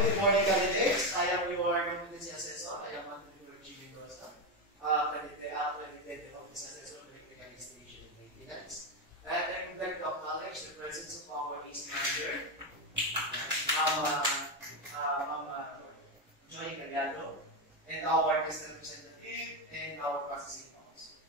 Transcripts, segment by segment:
good morning, candidates. I am your competency assessor. I am Andrew Jimmy Costa, accredited office assessor for electrical installation and maintenance. And I would like to acknowledge the presence of our AC manager, Joy Gallardo, and our test representative and our processing officer.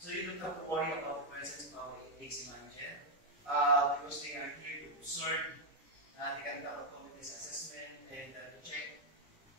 So you don't have to worry about the presence of our AC manager because they are here to observe the conduct of competence assessment and to check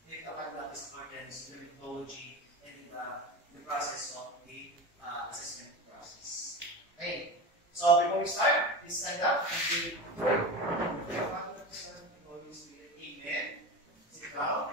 if the conduct is accordance to the methodology and the process of the assessment process. Okay, so before we start, please stand up and do amen. Sit down.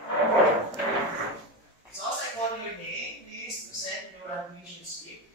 So as I call your name, please present your admission slip.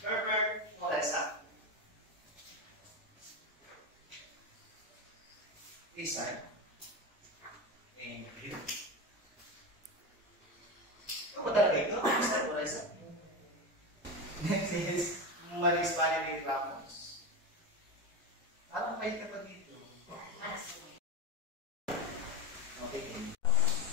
Herbert Molesa. Please sign. Thank you. Ano ba talaga ito? Mr. Molesa? Next is Maris Valerie Ramos. Anong kayo ka pa dito? Okay.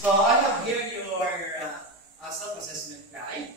So I have here your self-assessment guide.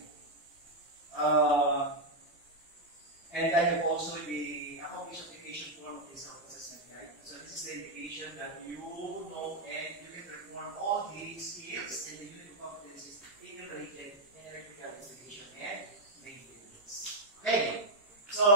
And I have also the accomplished application form of the self-assessment guide. So this is the indication that you know and you can perform all the skills and the unit competencies enumerated in electrical installation and maintenance. Okay, so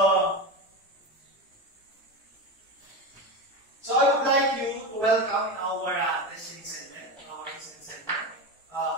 I would like you to welcome in our testing center,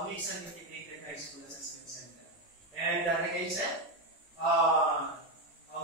Ulisan Integrated High School Assessment Center. And like I said,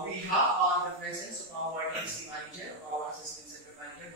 we have the presence of our AC manager, our assistant center manager,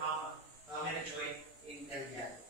Joy Gallardo.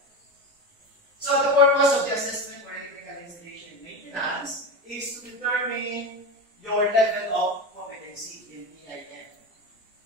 So the purpose of the assessment for electrical installation and maintenance is to determine your level of competency in EIM.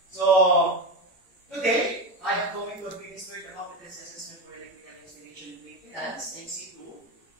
So today, I am going to administer the competency assessment for electrical installation and maintenance, NC2.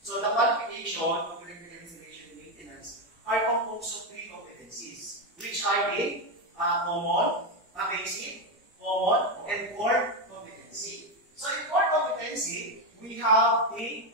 So the qualification of electrical installation and maintenance are composed of three competencies, which are the common, basic, common, and core competency. So in core competency, we have the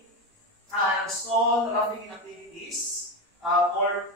install roughing activities for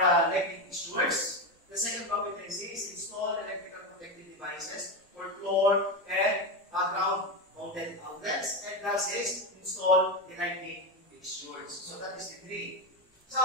electric fixtures. The second competency is install electrical protective devices for floor and ground-mounted outlets. And last is install the lighting fixtures. So that is the three. So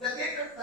the different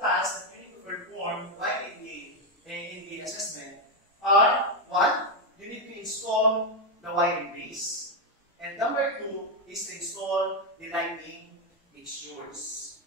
tasks that you need to perform while in the assessment are: one, you need to install the wiring base, and number two is to install the lighting fixtures.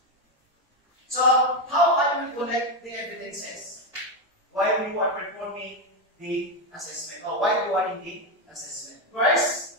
So how can we collect the evidences while we are performing the assessment, or while you are in the assessment? First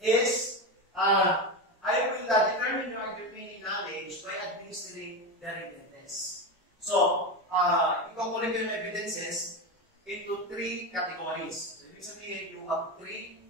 is I will determine your remaining knowledge by administering the written test. So, i-collect yung evidences into three categories. So, ibig sabihin, you have three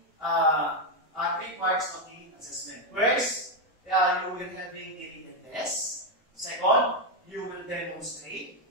parts of the assessment. First, you will have the written test. Second, you will demonstrate,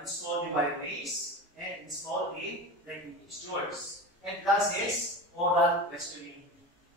install the wire base, and install the lighting fixtures. And last is oral questioning.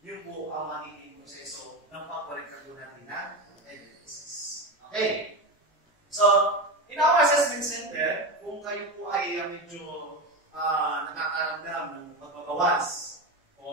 Yun po ang magiging proseso ng pagkorekta natin ng evidences. Okay. So, in our assessment center, kung kayo po ay medyo nakakaramdam ng pagbabawas o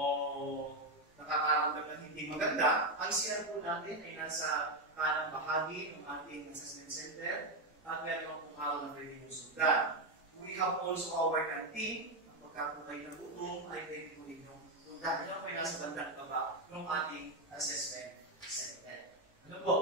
nakakaramdam ng hindi maganda, ang CR po natin ay nasa kanang bahagi ng ating assessment center at meron po araw ng revenue sundan. We have also our canteen. Pagka po kayo nagutom, ay pwede po ninyo sundan. Yan po ay nasa bandang baba ng ating assessment center. Ano po?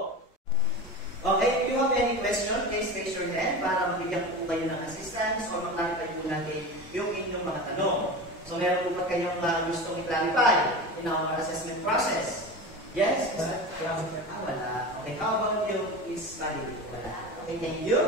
Okay, if you have any question, please raise your hand para mabigyan po kayo ng assistance o maklarify po natin yung inyong mga tanong. So, meron po ba kayong gustong i-clarify in our assessment process? Yes? Wala. Okay, how about you, Miss Marie? Wala. Okay, thank you.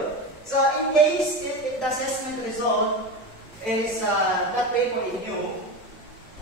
So, in case if the assessment result is not favorable in you,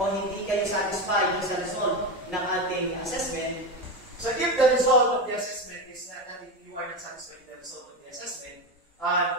o hindi kayo satisfied sa result ng ating assessment, so if the result of the assessment is that if you are not satisfied with the result of the assessment, and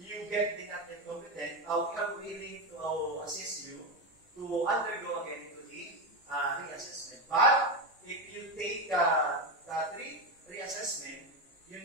you get the not yet competent, we are willing to assist you to undergo again into the reassessment. But if you take reassessment, you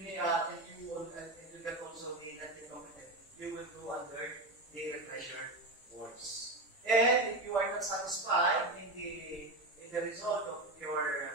will get also the not yet competent. You will go under the refresher course. And if you are not satisfied in the result of your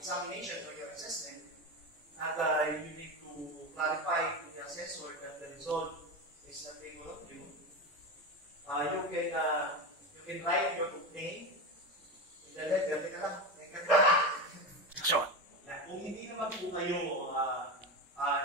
examination or your assessment, and you need to clarify to the assessor that the result is not favorable of you, you can write your complaint in the letter. Teka lang. Sure. Kung hindi naman po kayo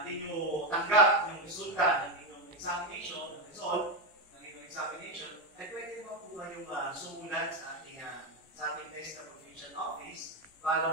hindi nyo tanggap yung resulta ng inyong examination, ng result ng inyong examination, ay pwede naman po kayong sumulat sa ating test na provincial office para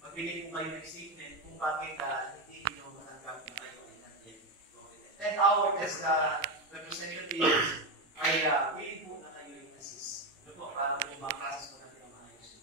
magbigay po kayo ng statement kung bakit hindi nyo matanggap na kayo ay natin. And our test representatives ay willing po na kayo yung assist. Ito po, para po ma-process po natin ang maayos.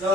So,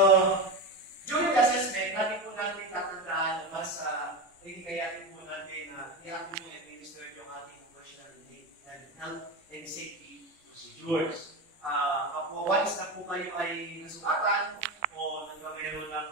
during the assessment, natin po natin tatandaan na mas kayatin po natin na kailangan po administer yung ating operational health and safety procedures. Once na po kayo ay nasugatan o nagkameron ng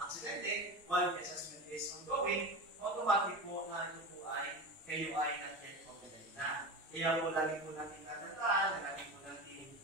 aksidente while the assessment is ongoing, automatic po na ito po ay kayo ay not yet competent na. Kaya po lagi po natin tatandaan na lagi po natin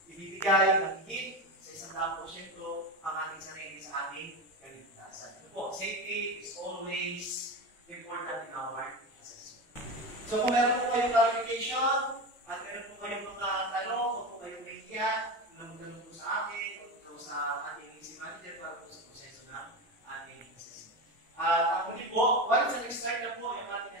ibibigay ng higit sa 100% ang ating sarili sa ating kaligtasan. Ito po, safety is always important in our assessment. So kung meron po kayong clarification, at meron po kayong mga tanong, o po kayong media, tanong po sa akin, o sa ating agency manager para po sa proseso ng ating assessment. At muli po, once na-start na po yung ating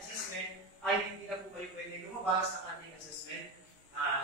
assessment, ay hindi na po kayo pwede lumabas ng ating assessment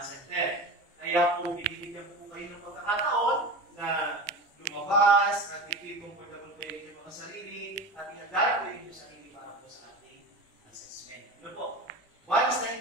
center. Kaya po, bibigyan po kayo ng pagkakataon na lumabas at ito'y comfortable po yung mga sarili at inagaya po yung sarili para po sa ating assessment. Ano po? Once na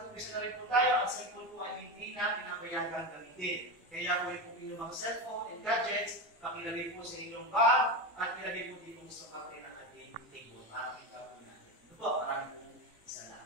natupisa na rin po tayo, ang cellphone po ay hindi na pinapayagan gamitin. Kaya po yung mga cellphone and gadgets, pakilagay po sa inyong bag at ilagay po dito sa kape ng ating table para kita po natin. Ito po, marami po isa lang.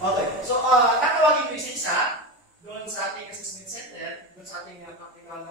Okay, so tatawagin po yung isa doon sa ating assessment center, doon sa ating practical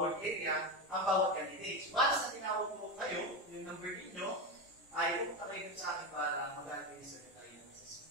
work area, ang bawat candidates. Once na tinawag po kayo, yung number ninyo, ay pupunta kayo sa akin para mag-administer tayo ng assessment.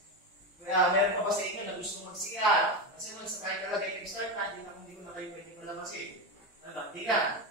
Kaya meron pa ba sa inyo na gusto mag-CR? Kasi once na kahit talaga yung start na, hindi ko na kayo pwede malabasin. Ano ba? Hindi na.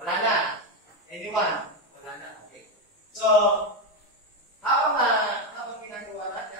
Wala na. Anyone? Wala na. Okay. So, habang ginagawa natin,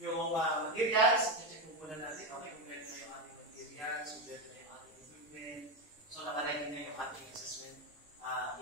yung materials, check po muna natin, okay, kung meron na yung ating materials, kung meron na yung ating equipment, so nakalagay na yung ating assessment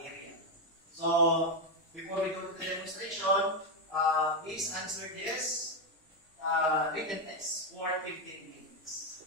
area. So, before we go to the demonstration, please answer this written test for 15 minutes.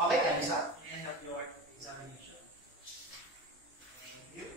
Okay, time is up. End of your examination. Thank you.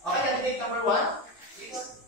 Okay, candidate number 1, please.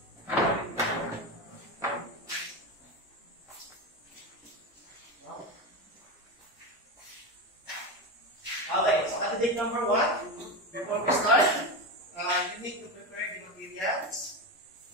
Okay, so candidate number 1, before we start, you need to prepare the materials,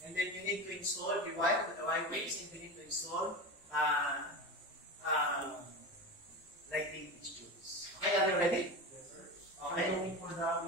and then you need to install the wireways, and you need to install lighting tubes. Okay, are you ready? Yes, sir. Okay. For that,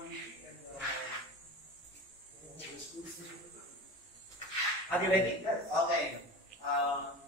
are you ready? Yes. Okay.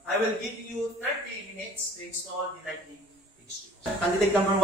I will give you 30 minutes to install the lighting fixtures. Candidate number 1.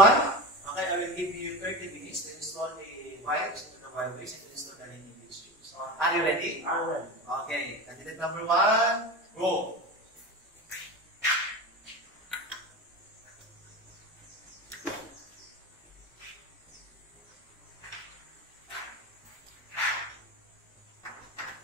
Okay, I will give you 30 minutes to install the wires into the wireways and to install the lighting fixtures. Are you ready? I'm ready. Okay. Candidate number 1. Go.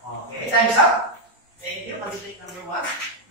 Okay, time's up. Thank you, candidate number 1.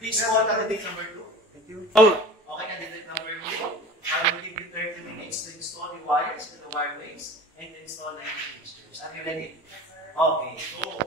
Please call candidate number 2. Thank you. Oh. Okay, candidate number 2. I will give you 30 minutes to install the wires to the wireways and to install lighting fixtures. Are you ready? Yes, sir. Okay, go.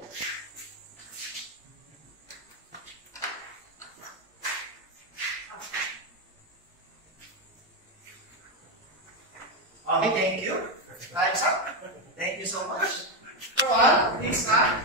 Okay, thank you. Time's up. Thank you so much. For one, please start.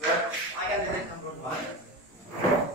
Well, I candidate number one.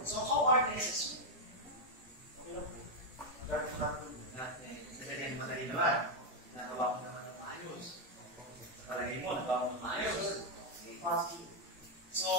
So how are the assessment? Madali naman. Nagawa ko naman ng maayos. Sa palagay mo, nagawa ko ng maayos. So,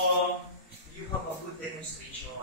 you have a good demonstration.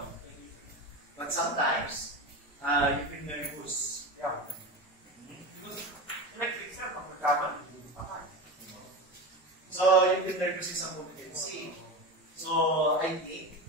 But sometimes, you feel nervous. Yeah. Because electric cell, magkakaman, So, you feel nervous in some competency. So, I think,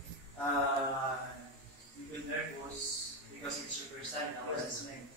you feel nervous because it's your first time in our assessment.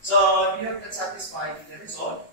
So, if you have not satisfied with the result,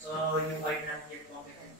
so you are not yet competent.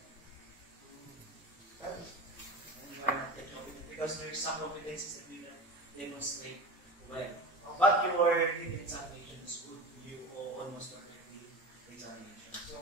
You are not yet competent because there is some competencies that we can demonstrate well. But your written examination is good. You almost perfect the examination. So,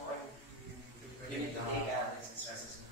you need to take a assessment.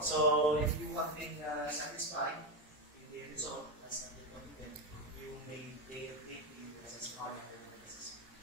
So, if you have been satisfied with the result as not yet competent, you may take the assessment.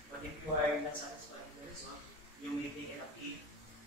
But if you are not satisfied with the result, you may take an appeal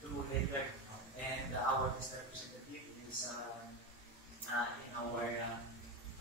to later. And our test representative is in our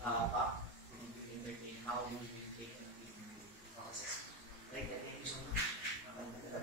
back to entertain how we will take an appeal to the assessment. Thank you so much.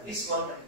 Please welcome.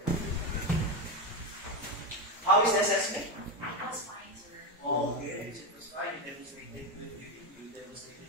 How is the assessment? It was fine, sir. Oh, okay. It was fine. You demonstrated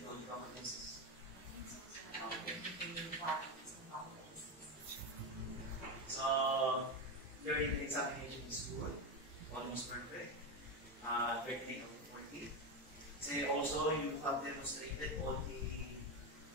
all the competencies. So, your written examination is good, almost perfect, 38 out of 40. So, also, you have demonstrated all the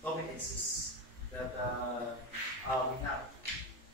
competencies that we have.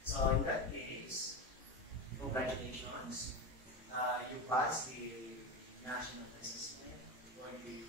So, in that case, congratulations. You passed the national assessment for the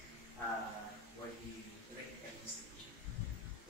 electrical installation.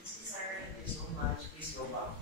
Sir. Thank you so much. Please go back.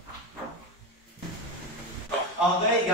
Okay,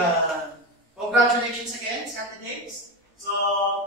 congratulations again, candidates. So,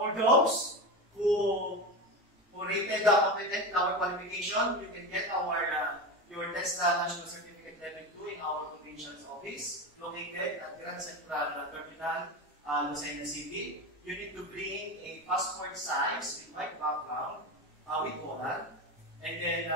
for those who rated competent in our qualification, you can get our your test national certificate level 2 in our provincial's office, located at Grand Central Terminal, Lucena City. You need to bring a passport size with white background, with oral, and then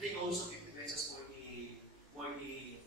bring also 50 pesos for the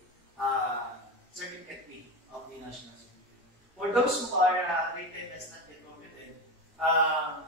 certificate fee of the national certificate. For those who are rated as not yet competent,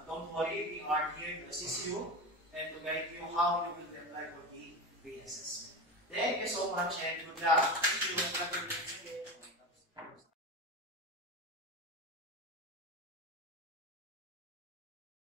don't worry, we are here to assist you and to guide you how you will apply for the pre-assessment. Thank you so much and good luck. Thank you.